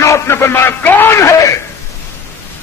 کائنات نے فرمایا کون ہے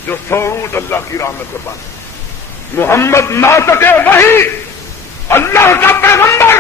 جو 100 اونٹ اللہ کی راہ میں قربان کرے؟ محمد نہ سکے وہی اللہ کا پیغمبر،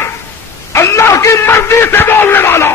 اللہ کی مرضی سے بولنے والا،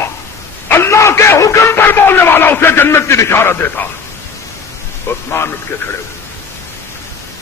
اللہ کے حکم پر بولنے والا اسے جنت کی بشارت دیتا۔ عثمان اٹھ کے کھڑے ہوئے،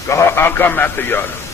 کہا آقا میں تیار ہوں،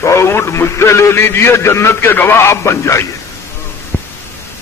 100 اونٹ مجھ سے لے لیجئے، جنت کے گواہ آپ بن جائیے۔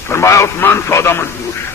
فرمایا عثمان سودا منظور ہے،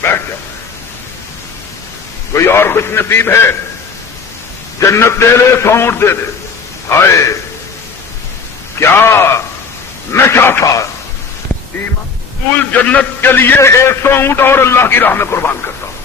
بیٹھ جاؤ۔ کوئی اور خوش نصیب ہے جنت دے لے، 100 اونٹ دے دے۔ ہائے کیا نشہ تھا! ایمان جنت کے لیے 100 اونٹ اور اللہ کی راہ میں قربان کرتا ہوں۔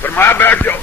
فرمایا بیٹھ جاؤ۔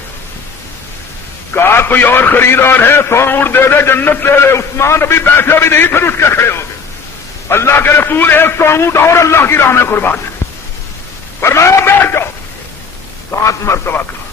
کہا کوئی اور خریدار ہے، 100 اونٹ دے دے، جنت لے لے۔ عثمان ابھی بیٹھے بھی نہیں، پھر اٹھ کے کھڑے ہو گئے۔ اللہ کے رسول 100 اونٹ اور اللہ کی راہ میں قربان ہے۔ فرمایا بیٹھ جاؤ۔ 7 مرتبہ کہا،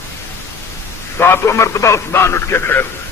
7واں مرتبہ عثمان اٹھ کے کھڑے ہوئے۔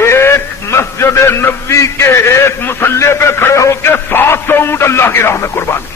ایک مسجد نبوی کے ایک مصلی پہ کھڑے ہو کے 700 اونٹ اللہ کی راہ میں قربان کی،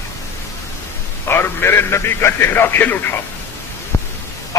اور میرے نبی کا چہرہ کھل اٹھا،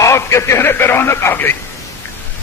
آپ کے چہرے پہ رونق آ گئی۔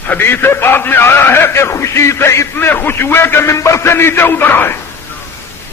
حدیث پاک میں آیا ہے کہ خوشی سے اتنے خوش ہوئے کہ ممبر سے نیچے اتر آئے،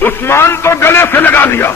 عثمان کو گلے سے لگا لیا،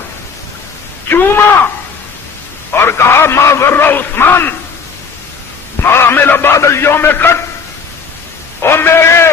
چوما اور کہا ما ذرہ عثمان ما عمل بعد اليوم قط۔ اور میرے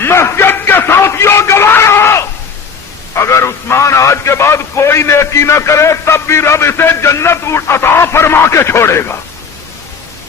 مسجد کے ساتھیوں گواہ رہو، اگر عثمان آج کے بعد کوئی نیکی نہ کرے تب بھی رب اسے جنت عطا فرما کے چھوڑے گا۔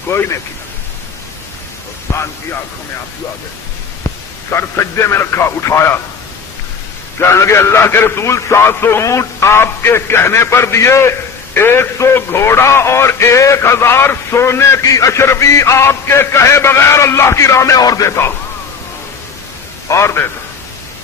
کوئی نیکی نہ کرے۔ عثمان کی آنکھوں میں آنسو آ گئے، سر سجدے میں رکھا، اٹھایا، کہنے لگے اللہ کے رسول 700 اونٹ آپ کے کہنے پر دیے، 100 گھوڑا اور 1000 سونے کی اشرفی آپ کے کہے بغیر اللہ کی راہ میں اور دیتا اور دیتا۔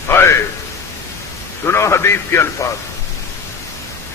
ہائے سنو حدیث کے الفاظ،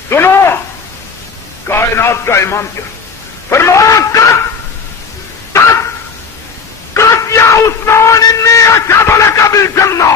سنو کائنات کا امام کیا فرمایا، کت یا عثمان انی اشہد لک بالجنہ۔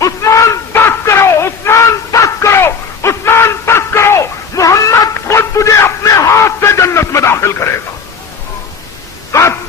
عثمان بس کرو، عثمان بس کرو، عثمان بس کرو، محمد خود تجھے اپنے ہاتھ سے جنت میں داخل کرے گا۔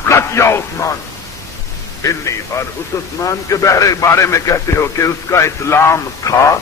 کت یا عثمان انی۔ اور اس عثمان کے بارے میں کہتے ہو کہ اس کا اسلام تھا،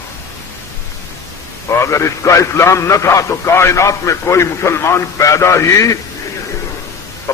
اور اگر اس کا اسلام نہ تھا تو کائنات میں کوئی مسلمان پیدا ہی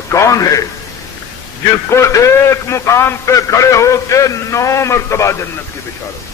کون ہے جس کو ایک مقام پہ کھڑے ہو کے 9 مرتبہ جنت کی بشارت۔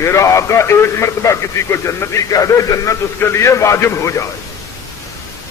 میرا آقا ایک مرتبہ کسی کو جنتی کہہ دے، جنت اس کے لیے واجب ہو جائے،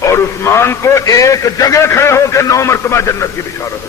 اور عثمان کو ایک جگہ کھڑے ہو کے 9 مرتبہ جنت کی بشارت ہے۔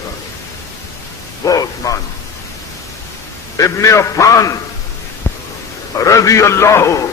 وہ عثمان ابن عفان رضی اللہ ہو،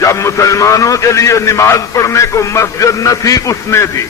جب مسلمانوں کے لیے نماز پڑھنے کو مسجد نہ تھی اس نے دی،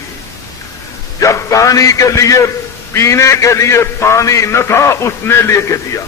جب پانی کے لیے پینے کے لیے پانی نہ تھا اس نے لے کے دیا،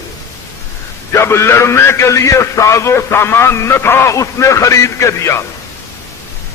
جب لڑنے کے لیے ساز و سامان نہ تھا اس نے خرید کے دیا،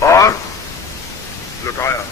اور لٹایا۔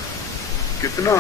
کتنا؟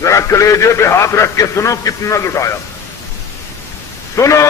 ذرا کلیجے پہ ہاتھ رکھ کے سنو کتنا لٹایا۔ سنو،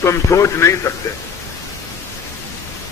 تم سوچ نہیں سکتے،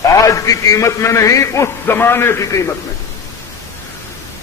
آج کی قیمت میں نہیں، اس زمانے کی قیمت میں۔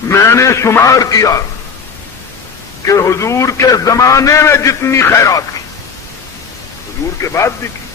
میں نے شمار کیا کہ حضور کے زمانے میں جتنی خیرات کی، حضور کے بعد بھی کی،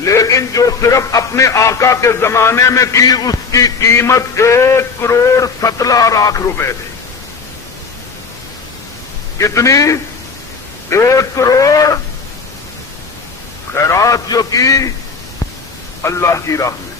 لیکن جو صرف اپنے آقا کے زمانے میں کی اس کی قیمت 1,17,00,000 روپے تھی۔ کتنی؟ 1 کروڑ خیرات جو کی اللہ کی راہ میں،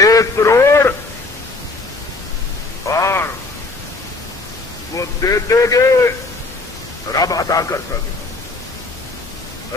1 کروڑ، اور وہ دیتے گئے، رب عطا کر سکے۔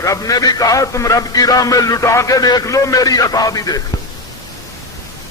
رب نے بھی کہا تم رب کی راہ میں لٹا کے دیکھ لو، میری عطا بھی دیکھ لو۔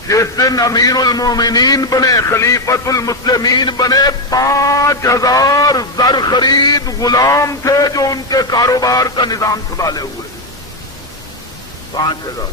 جس دن امیر المومنین بنے، خلیفت المسلمین بنے، 5000 زر خرید غلام تھے جو ان کے کاروبار کا نظام سنبھالے ہوئے، 5000۔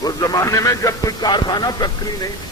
اس زمانے میں جب کوئی کارخانہ فیکٹری نہیں تھی،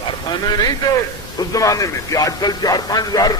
کارخانے نہیں تھے اس زمانے میں کہ آج کل 4-5 ہزار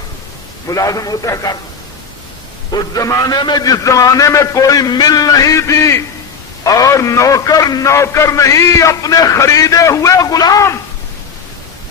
ملازم ہوتا ہے کارخانہ۔ اس زمانے میں، جس زمانے میں کوئی مل نہیں تھی اور نوکر نوکر نہیں، اپنے خریدے ہوئے غلام،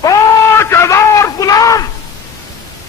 5000 غلام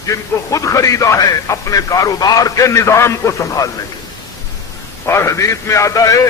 جن کو خود خریدا ہے اپنے کاروبار کے نظام کو سنبھالنے کے لیے۔ اور حدیث میں آتا ہے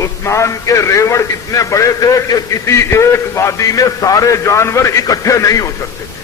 عثمان کے ریوڑ اتنے بڑے تھے کہ کسی ایک وادی میں سارے جانور اکٹھے نہیں ہو سکتے تھے۔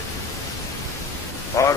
اور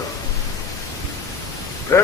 پھر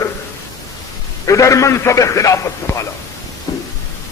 ادھر منصب خلافت سنبھالا،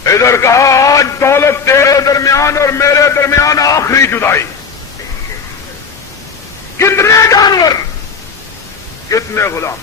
ادھر کہا آج دولت تیرے درمیان اور میرے درمیان آخری جدائی۔ کتنے جانور، کتنے غلام؟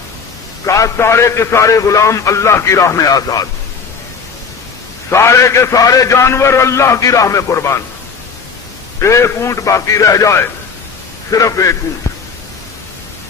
کہا سارے کے سارے غلام اللہ کی راہ میں آزاد، سارے کے سارے جانور اللہ کی راہ میں قربان، ایک اونٹ باقی رہ جائے، صرف ایک اونٹ۔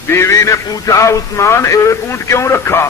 بیوی نے پوچھا عثمان ایک اونٹ کیوں رکھا؟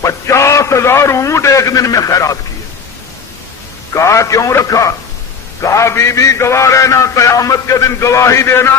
50,000 اونٹ ایک دن میں خیرات کیے۔ کہا کیوں رکھا؟ کہا بی بی گواہ رہنا، قیامت کے دن گواہی دینا،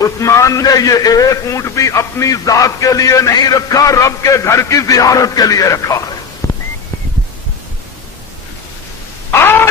عثمان نے یہ ایک اونٹ بھی اپنی ذات کے لیے نہیں رکھا، رب کے گھر کی زیارت کے لیے رکھا ہے۔ آج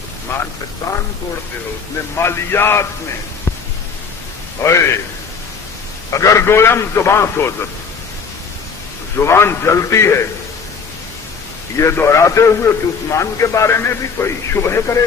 عثمان پہ کان توڑتے ہو، اس نے مالیات میں اگر گویم زبان سوزت، زبان جلتی ہے، یہ دہراتے ہوئے کہ عثمان کے بارے میں بھی کوئی شبہ کرے،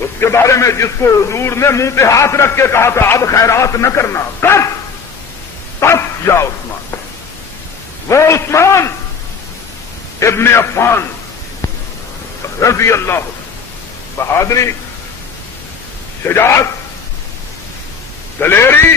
اس کے بارے میں جس کو حضور نے منہ پہ ہاتھ رکھ کے کہا تھا اب خیرات نہ کرنا، تب یا عثمان، وہ عثمان ابن عفان رضی اللہ عنہ، بہادری، شجاعت، دلیری،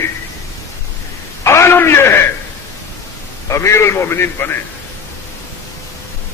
عالم یہ ہے امیر المومنین بنے۔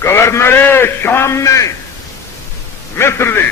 گورنر شام نے، مصر نے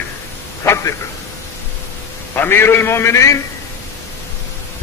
خط لکھا، امیر المومنین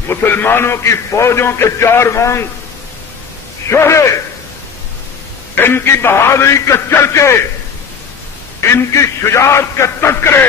مسلمانوں کی فوجوں کے 4 وانگ شہرے، ان کی بہادری کے چرچے، ان کی شجاعت کے تذکرے،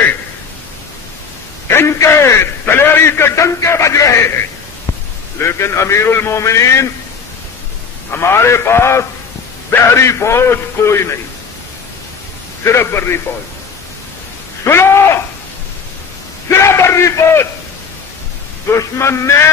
ان کے دلیری کے ڈنکے بج رہے ہیں، لیکن امیر المومنین ہمارے پاس بحری فوج کوئی نہیں، صرف بری فوج۔ سنو، صرف بری فوج۔ دشمن نے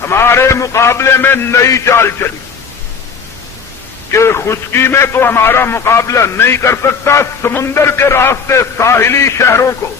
ہمارے مقابلے میں نئی چال چلی کہ خشکی میں تو ہمارا مقابلہ نہیں کر سکتا، سمندر کے راستے ساحلی شہروں کو،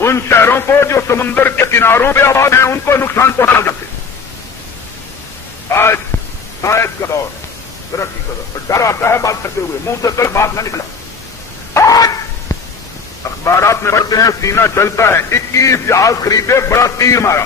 ان شہروں کو جو سمندر کے کناروں پہ آباد ہیں، ان کو نقصان پہنچا جاتے۔ آج شاید کا دور، ترقی کا دور، ڈر آتا ہے بات کرتے ہوئے، منہ سے کل بات نہ نکلا۔ آج اخبارات میں پڑھتے ہیں سینہ چلتا ہے، 21 جہاز خریدے، بڑا تیر مارا،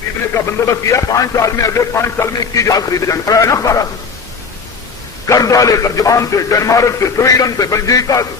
خریدنے کا بندوبست کیا، 5 سال میں، اگلے 5 سال میں 21 جہاز خریدے جائیں گے، پڑھا ہے نا اخبارات میں؟ قرضہ لے کر جاپان سے، ڈنمارک سے، سویڈن سے، بلجیکا سے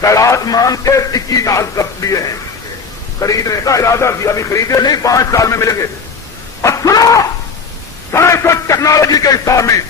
خیرات مانگ کے 21 جہاز کر لیے ہیں، خریدنے کا ارادہ کیا، ابھی خریدے نہیں، 5 سال میں ملیں گے۔ اب سنو، سائنس اور ٹیکنالوجی کے حصہ میں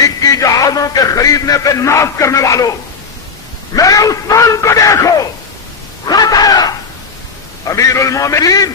21 جہازوں کے خریدنے پہ ناز کرنے والوں، میرے عثمان کو دیکھو، خط آیا، امیر المومنین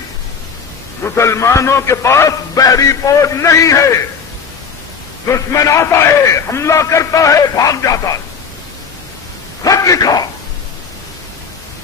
مسلمانوں کے پاس بحری فوج نہیں ہے، دشمن آتا ہے، حملہ کرتا ہے، بھاگ جاتا ہے۔ خط لکھا،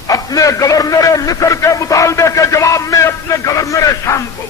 اپنے گورنر مصر کے مطالبے کے جواب میں اپنے گورنر شام کو،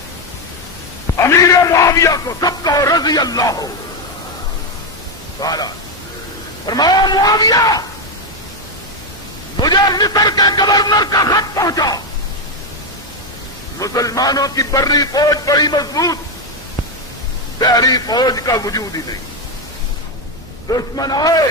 امیر معاویہ کو، سب کو رضی اللہ ہو، فرمایا معاویہ مجھے مصر کے گورنر کا خط پہنچا، مسلمانوں کی بری فوج بڑی مضبوط، بحری فوج کا وجود ہی نہیں، دشمن آئے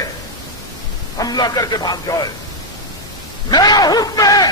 حملہ کر کے بھاگ جائے۔ میرا حکم ہے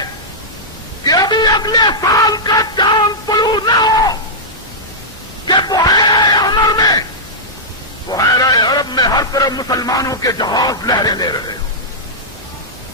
کہ ابھی اگلے سال کا چاند طلوع نہ ہو کہ بحیرہ عمر میں، بحیرہ عرب میں ہر طرف مسلمانوں کے جہاز لہریں لے رہے ہوں۔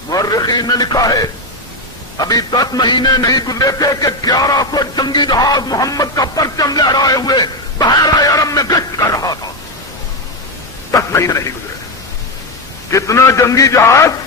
مورخین نے لکھا ہے ابھی 10 مہینے نہیں گزرے تھے کہ 1100 جنگی جہاز محمد کا پرچم لہرائے ہوئے بحیرہ عرب میں گشت کر رہا تھا، 10 مہینے نہیں گزرے۔ کتنا جنگی جہاز؟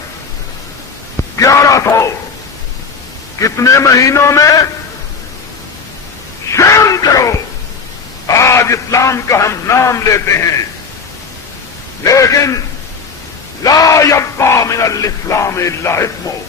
1100۔ کتنے مہینوں میں؟ شرم کرو، آج اسلام کا ہم نام لیتے ہیں لیکن لا يبقى من الاسلام الا اسمه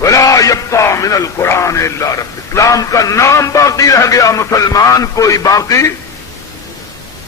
ولا يبقى من القرآن الا رب. اسلام کا نام باقی رہ گیا، مسلمان کوئی باقی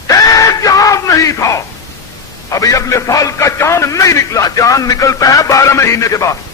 ایک جہاز نہیں تھا. ابھی اگلے سال کا چاند نہیں نکلا. چاند نکلتا ہے 12 مہینے کے بعد.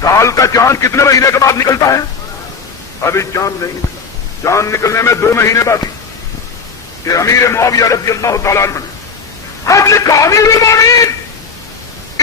سال کا چاند کتنے مہینے کے بعد نکلتا ہے؟ ابھی چاند نہیں نکلا. چاند نکلنے میں 2 مہینے باقی کہ امیر معاویہ رضی اللہ تعالیٰ عنہ نے اب لکھا امیر المومنین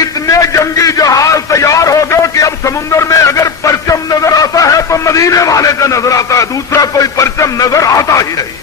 اتنے جنگی جہاز تیار ہو گئے کہ اب سمندر میں اگر پرچم نظر آتا ہے تو مدینے والے کا نظر آتا ہے، دوسرا کوئی پرچم نظر آتا ہی نہیں.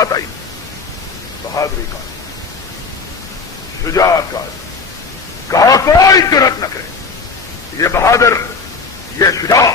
آتا ہی بہادری کا، شجاعت کا، کہا کوئی جرأت نہ کرے. یہ بہادر، یہ شجاع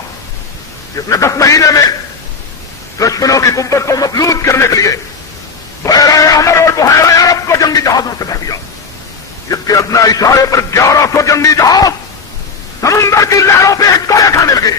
جس نے 10 مہینے میں دشمنوں کی قوت کو مفلوج کرنے کے لیے بحیرہ احمر اور بحیرہ عرب کو جنگی جہازوں سے بھر دیا، جس کے ادنا اشارے پر 1100 جنگی جہاز سمندر کی لہروں پہ ہچکوڑے کھانے لگے.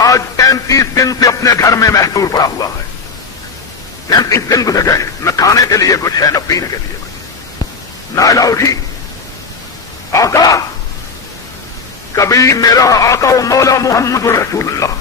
آج 35 دن سے اپنے گھر میں محصور پڑا ہوا ہے. 35 دن گزر گئے، نہ کھانے کے لیے کچھ ہے، نہ پینے کے لیے کچھ. نائلہ اٹھی، آقا کبھی میرا آقا و مولا محمد رسول اللہ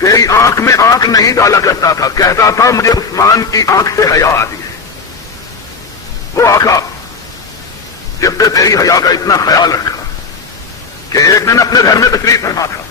تیری آنکھ میں آنکھ نہیں ڈالا کرتا تھا، کہتا تھا مجھے عثمان کی آنکھ سے حیا آتی ہے. وہ آقا جس نے تیری حیا کا اتنا خیال رکھا کہ ایک دن اپنے گھر میں تشریف فرما تھا،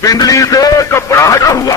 پنڈلی سے کپڑا ہٹا ہوا،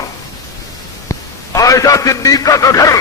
عائشہ صدیقہ کا گھر،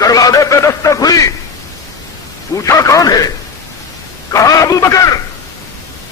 دروازے پہ دستک ہوئی، پوچھا کون ہے؟ کہا ابو بکر.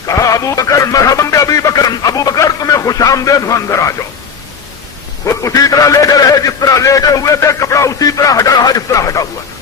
کہا ابو بکر مرحبا ابی بکر. ابو بکر تمہیں خوش آمدید ہو، اندر آ جاؤ. خود اسی طرح لیٹے رہے جس طرح لیٹے ہوئے تھے، کپڑا اسی طرح ہٹا رہا جس طرح ہٹا ہوا تھا.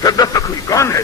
پھر دستک ہوئی، کون ہے؟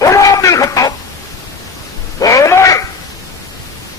عمر بن الخطاب. وہ عمر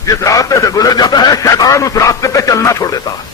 جس راستے سے گزر جاتا ہے شیطان اس راستے پہ چلنا چھوڑ دیتا ہے.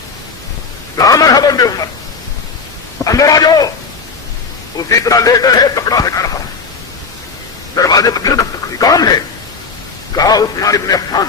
کہا مرحبا بے عمر، اندر آ جاؤ. اسی طرح لیٹے رہے، کپڑا ہٹا رہا. دروازے پر پھر دستک ہوئی، کون ہے؟ کہا عثمان ابن عفان.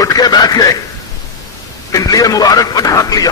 اٹھ کے بیٹھ کے پنڈلی مبارک کو ڈھانک لیا،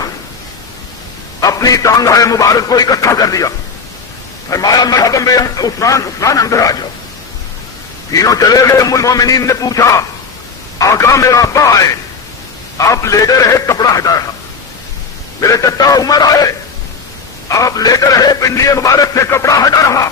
اپنی ٹانگیں مبارک کو اکٹھا کر دیا. فرمایا مرحبا بے عثمان، عثمان اندر آ جاؤ. تینوں چلے گئے. ام المومنین نے پوچھا آقا میرا ابا آئے، آپ لیٹے رہے، کپڑا ہٹا رہا. میرے چچا عمر آئے، آپ لیٹے رہے، پنڈلی مبارک سے کپڑا ہٹا رہا.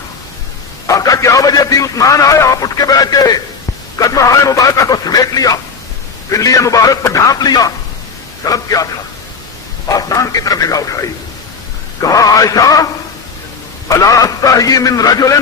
آقا کیا وجہ تھی؟ عثمان آئے، آپ اٹھ کے بیٹھ کے قدمہ مبارکہ کو سمیٹ لیا، پنڈلی مبارک پر ڈھانپ لیا. سبب کیا تھا؟ آسمان کی طرف نگاہ اٹھائی، کہا عائشہ الا استحیی من رجل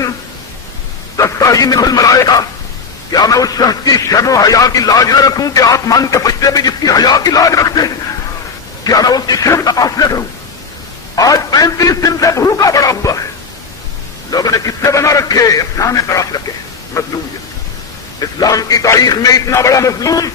تستحیی منہ الملائکہ. کیا میں اس شخص کی شرم و حیا کی لاج نہ رکھوں کہ آسمان کے فرشتے بھی جس کی حیا کی لاج رکھتے ہیں؟ کیا میں اس کی شرم تپاس نہ کروں؟ آج 35 دن سے بھوکا پڑا ہوا ہے. لوگوں نے قصے بنا رکھے، افسانے تراش رکھے. مظلوم اسلام کی تاریخ میں اتنا بڑا مظلوم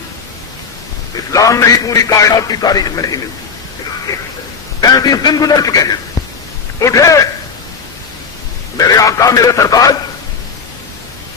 اسلام نہیں پوری کائنات کی تاریخ میں نہیں ملتی. 35 دن گزر چکے ہیں. اٹھے، میرے آقا میرے سرتاج،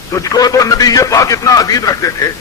تجھ کو تو نبی پاک اتنا عزیز رکھتے تھے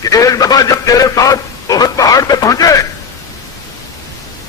کہ ایک دفعہ جب تیرے ساتھ احد پہاڑ پہ پہنچے،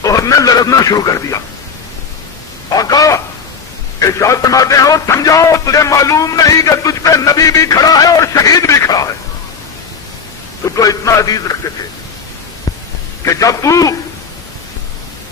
احد نے لرزنا شروع کر دیا. آقا ارشاد فرماتے ہیں سمجھاؤ تجھے معلوم نہیں کہ تجھ پہ نبی بھی کھڑا ہے اور شہید بھی کھڑا ہے. تجھ کو اتنا عزیز رکھتے تھے کہ جب تو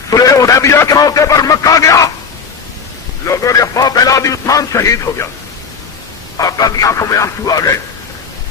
صلح حدیبیہ کے موقع پر مکہ گیا، لوگوں نے افواہ پھیلا دی عثمان شہید ہو گیا. آقا کی آنکھوں میں آنسو آ گئے.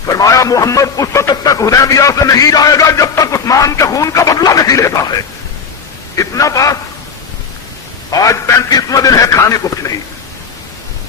فرمایا محمد اس وقت تک حدیبیہ سے نہیں جائے گا جب تک عثمان کے خون کا بدلہ نہیں لیتا ہے. اتنا پاس. آج 35واں دن ہے، کھانے کو کچھ نہیں.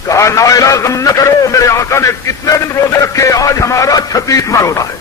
کہا نائلہ غم نہ کرو. میرے آقا نے کتنے دن روزے رکھے؟ آج ہمارا 36واں روزہ ہے.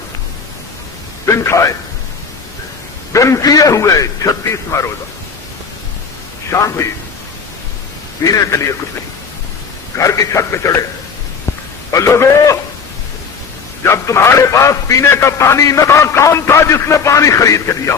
دن کھائے، دن پیے ہوئے، 36واں روزہ. شام ہوئی، پینے کے لیے کچھ نہیں. گھر کی چھت پہ چڑھے اور لوگوں جب تمہارے پاس پینے کا پانی نہ تھا، کون تھا جس نے پانی خرید کے دیا؟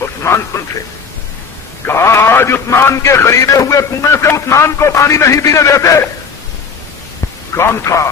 عثمان تم تھے. کہا آج عثمان کے خریدے ہوئے کنویں سے عثمان کو پانی نہیں پینے دیتے. کون تھا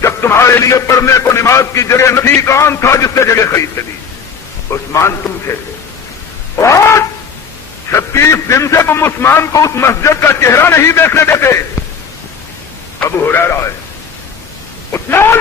جب تمہارے لیے پڑھنے کو نماز کی جگہ نہیں؟ کون تھا جس نے جگہ خرید کے دی؟ عثمان تم تھے. اور 29 دن سے تم عثمان کو اس مسجد کا چہرہ نہیں دیکھنے دیتے. ابو ہریرہ ہے. عثمان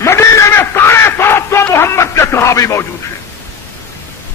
مدینے میں 750 محمد کے صحابی موجود ہیں.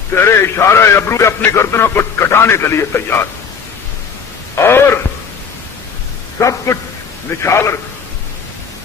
تیرے اشارہ ابرو اپنی گردنوں کو کٹانے کے لیے تیار اور سب کچھ نچھاور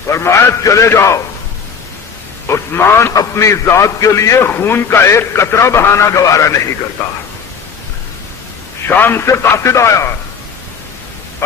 فرمایا چلے جاؤ. عثمان اپنی ذات کے لیے خون کا ایک قطرہ بہانا گوارا نہیں کرتا. شام سے قاصد آیا.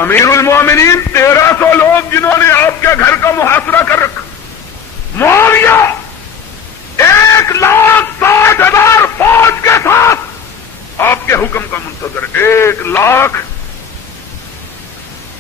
امیر المومنین 1300 لوگ جنہوں نے آپ کے گھر کا محاصرہ کر رکھا. معاویہ 1,60,000 فوج کے ساتھ آپ کے حکم کا منتظر. 1 لاکھ.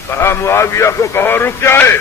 کہا معاویہ کو کہو رک جائے.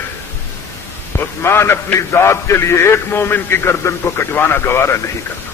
عثمان اپنی ذات کے لیے ایک مومن کی گردن کو کٹوانا گوارا نہیں کرتا.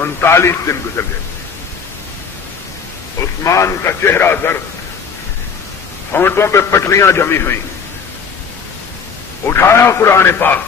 39 دن گزر گئے. عثمان کا چہرہ زرد, ہونٹوں پہ پٹریاں جمی ہوئی. اٹھایا قرآن پاک,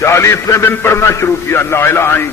40ویں دن پڑھنا شروع کیا. نائلہ آئیں.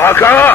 آقا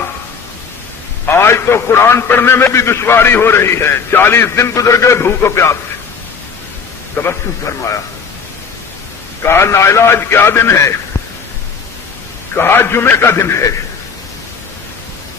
آج تو قرآن پڑھنے میں بھی دشواری ہو رہی ہے. 40 دن گزر گئے بھوک و پیاس سے. تبسم فرمایا. کہا نائلہ آج کیا دن ہے؟ کہا جمعے کا دن ہے.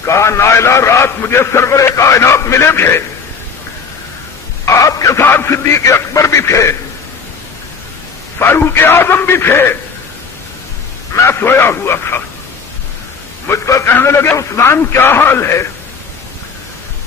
کہا نائلہ رات مجھے سرور کائنات ملے تھے, آپ کے ساتھ صدیق اکبر بھی تھے, فاروق اعظم بھی تھے. میں سویا ہوا تھا. مجھ پر کہنے لگے عثمان کیا حال ہے؟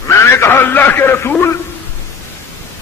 میں نے کہا اللہ کے رسول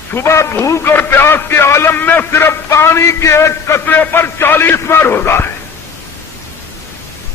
صبح بھوک اور پیاس کے عالم میں صرف پانی کے ایک قطرے پر 40واں روزہ ہے.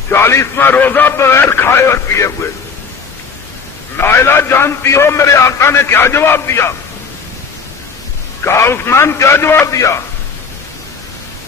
40واں روزہ بغیر کھائے اور پیے ہوئے. نائلہ جانتی ہو میرے آقا نے کیا جواب دیا؟ کہا عثمان کیا جواب دیا؟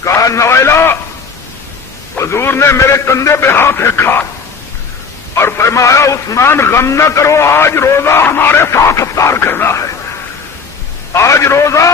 کہا نائلہ حضور نے میرے کندھے پہ ہاتھ رکھا اور فرمایا عثمان غم نہ کرو, آج روزہ ہمارے ساتھ افطار کرنا ہے. آج روزہ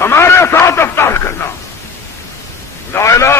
ہمارے ساتھ افطار کرنا. نائلہ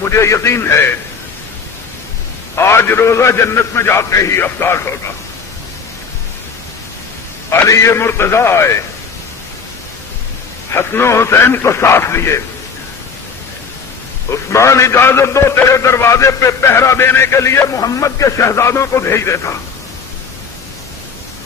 مجھے یقین ہے آج روزہ جنت میں جا کے ہی افطار ہوگا. علی مرتضیٰ آئے, حسن و حسین کو ساتھ لیے. عثمان اجازت دو تیرے دروازے پہ پہرا دینے کے لیے محمد کے شہزادوں کو بھیج دیتا.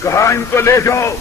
کہا ان کو لے جاؤ.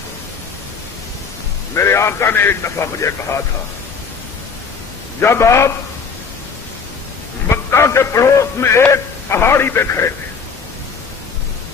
میرے آقا نے ایک دفعہ مجھے کہا تھا جب آپ مکہ کے پڑوس میں ایک پہاڑی پہ کھڑے تھے,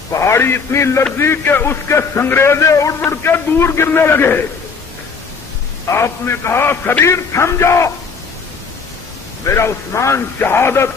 پہاڑی اتنی لرزی کہ اس کے سنگریزے اڑ اڑ کے دور گرنے لگے. آپ نے کہا خبیر تھم جاؤ, میرا عثمان شہادت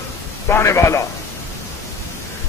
پانے والا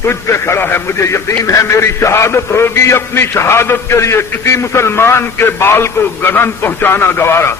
تجھ پہ کھڑا ہے. مجھے یقین ہے میری شہادت ہوگی. اپنی شہادت کے لیے کسی مسلمان کے بال کو گردن پہنچانا گوارا.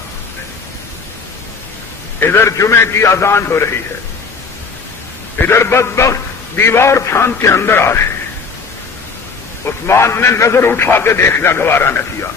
ادھر جمعے کی اذان ہو رہی ہے, ادھر بدبخت دیوار پھاند کے اندر آ رہے ہیں. عثمان نے نظر اٹھا کے دیکھنا گوارا نہ کیا.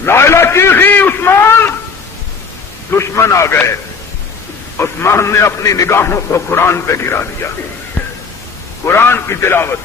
نائلہ چیخی عثمان, دشمن آ گئے. عثمان نے اپنی نگاہوں کو قرآن پہ گرا دیا. قرآن کی تلاوت.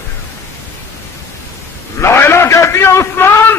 نائلہ کہتی ہے عثمان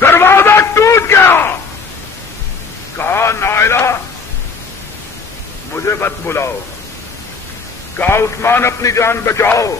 دروازہ ٹوٹ گیا. کہا نائلہ مجھے مت بلاؤ. کہا عثمان اپنی جان بچاؤ.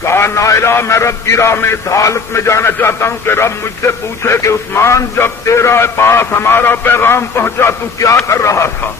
کہا نائلہ میں رب کی راہ میں اس حالت میں جانا چاہتا ہوں کہ رب مجھ سے پوچھے کہ عثمان جب تیرا پاس ہمارا پیغام پہنچا تو کیا کر رہا تھا؟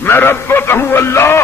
میں رب کو کہوں اللہ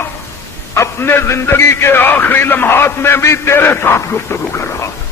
اپنے زندگی کے آخری لمحات میں بھی تیرے ساتھ گفتگو کر رہا تھا,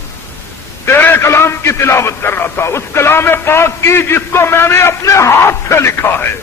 تیرے کلام کی تلاوت کر رہا تھا, اس کلام پاک کی جس کو میں نے اپنے ہاتھ سے لکھا ہے,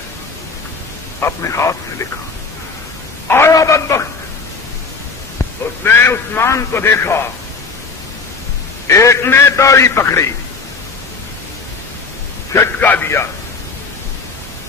اپنے ہاتھ سے لکھا. آیا بدبخت, اس نے عثمان کو دیکھا, ایک نے داڑھی پکڑی, جھٹکا دیا.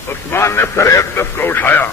عثمان نے سر اقدس کو اٹھایا,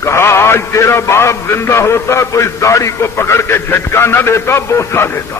کہا آج تیرا باپ زندہ ہوتا تو اس داڑھی کو پکڑ کے جھٹکا نہ دیتا, بوسہ دیتا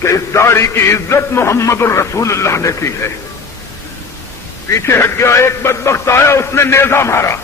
کہ اس داڑھی کی عزت محمد الرسول اللہ نے کی ہے. پیچھے ہٹ گیا. ایک بدبخت آیا, اس نے نیزہ مارا.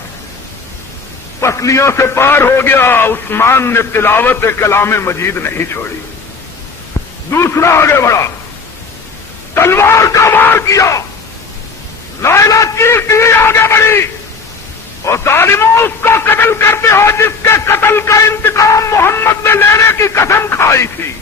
پسلیوں سے پار ہو گیا، عثمان نے تلاوت کلام مجید نہیں چھوڑی۔ دوسرا آگے بڑھا، تلوار کا وار کیا، نائلہ چیختی ہوئی آگے بڑھی، اور ظالموں اس کو قتل کرتے ہو جس کے قتل کا انتقام محمد نے لینے کی قسم کھائی تھی۔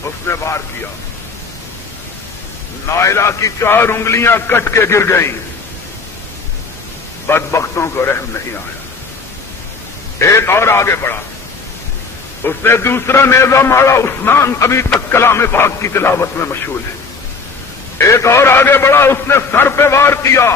اس نے وار کیا، نائلہ کی 4 انگلیاں کٹ کے گر گئیں، بدبختوں کو رحم نہیں آیا۔ ایک اور آگے بڑھا، اس نے دوسرا نیزہ مارا، عثمان ابھی تک کلام پاک کی تلاوت میں مشغول ہے۔ ایک اور آگے بڑھا، اس نے سر پہ وار کیا،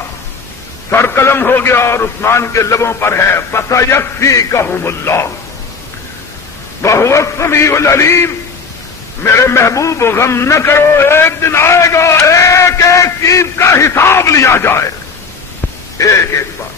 سر قلم ہو گیا اور عثمان کے لبوں پر ہے فَسَيَكْفِيكَهُمُ اللَّهُ وَهُوَ السَّمِيعُ الْعَلِيمُ۔ میرے محبوب غم نہ کرو، ایک دن آئے گا ایک ایک چیز کا حساب لیا جائے، ایک ایک بات۔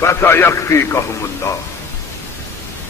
فَسَيَكْفِيكَهُمُ اللَّهُ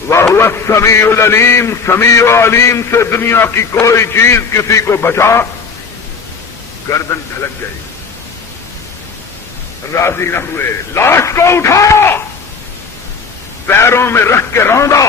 وَهُوَ السَّمِيعُ الْعَلِيمُ۔ سمیع و علیم سے دنیا کی کوئی چیز کسی کو بچا، گردن ڈھلک گئی، راضی نہ ہوئے، لاش کو اٹھایا، پیروں میں رکھ کے روندا۔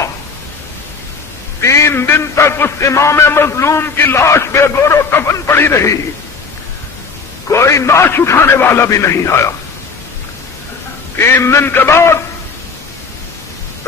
3 دن تک اس امام مظلوم کی لاش بے گور و کفن پڑی رہی، کوئی لاش اٹھانے والا بھی نہیں آیا۔ 3 دن کے بعد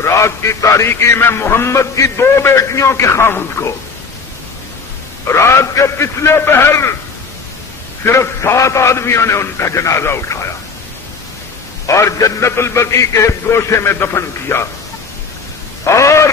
رات کی تاریکی میں محمد کی 2 بیٹیوں کے خاوند کو رات کے پچھلے پہر صرف 7 آدمیوں نے ان کا جنازہ اٹھایا اور جنت البقیع کے ایک گوشے میں دفن کیا، اور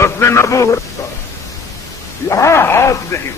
اس نے نبوت یہاں ہاتھ نہیں،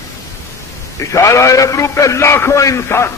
اشارہ ابرو پہ لاکھوں انسان،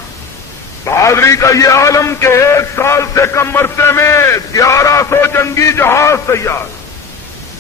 بہادری کا یہ عالم کہ 1 سال سے کم عرصے میں 1100 جنگی جہاز تیار،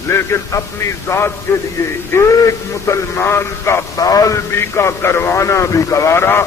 لیکن اپنی ذات کے لیے ایک مسلمان کا بال بھی کا کروانا بھی گوارا۔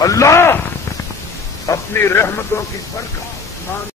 اللہ اپنی رحمتوں کی برکات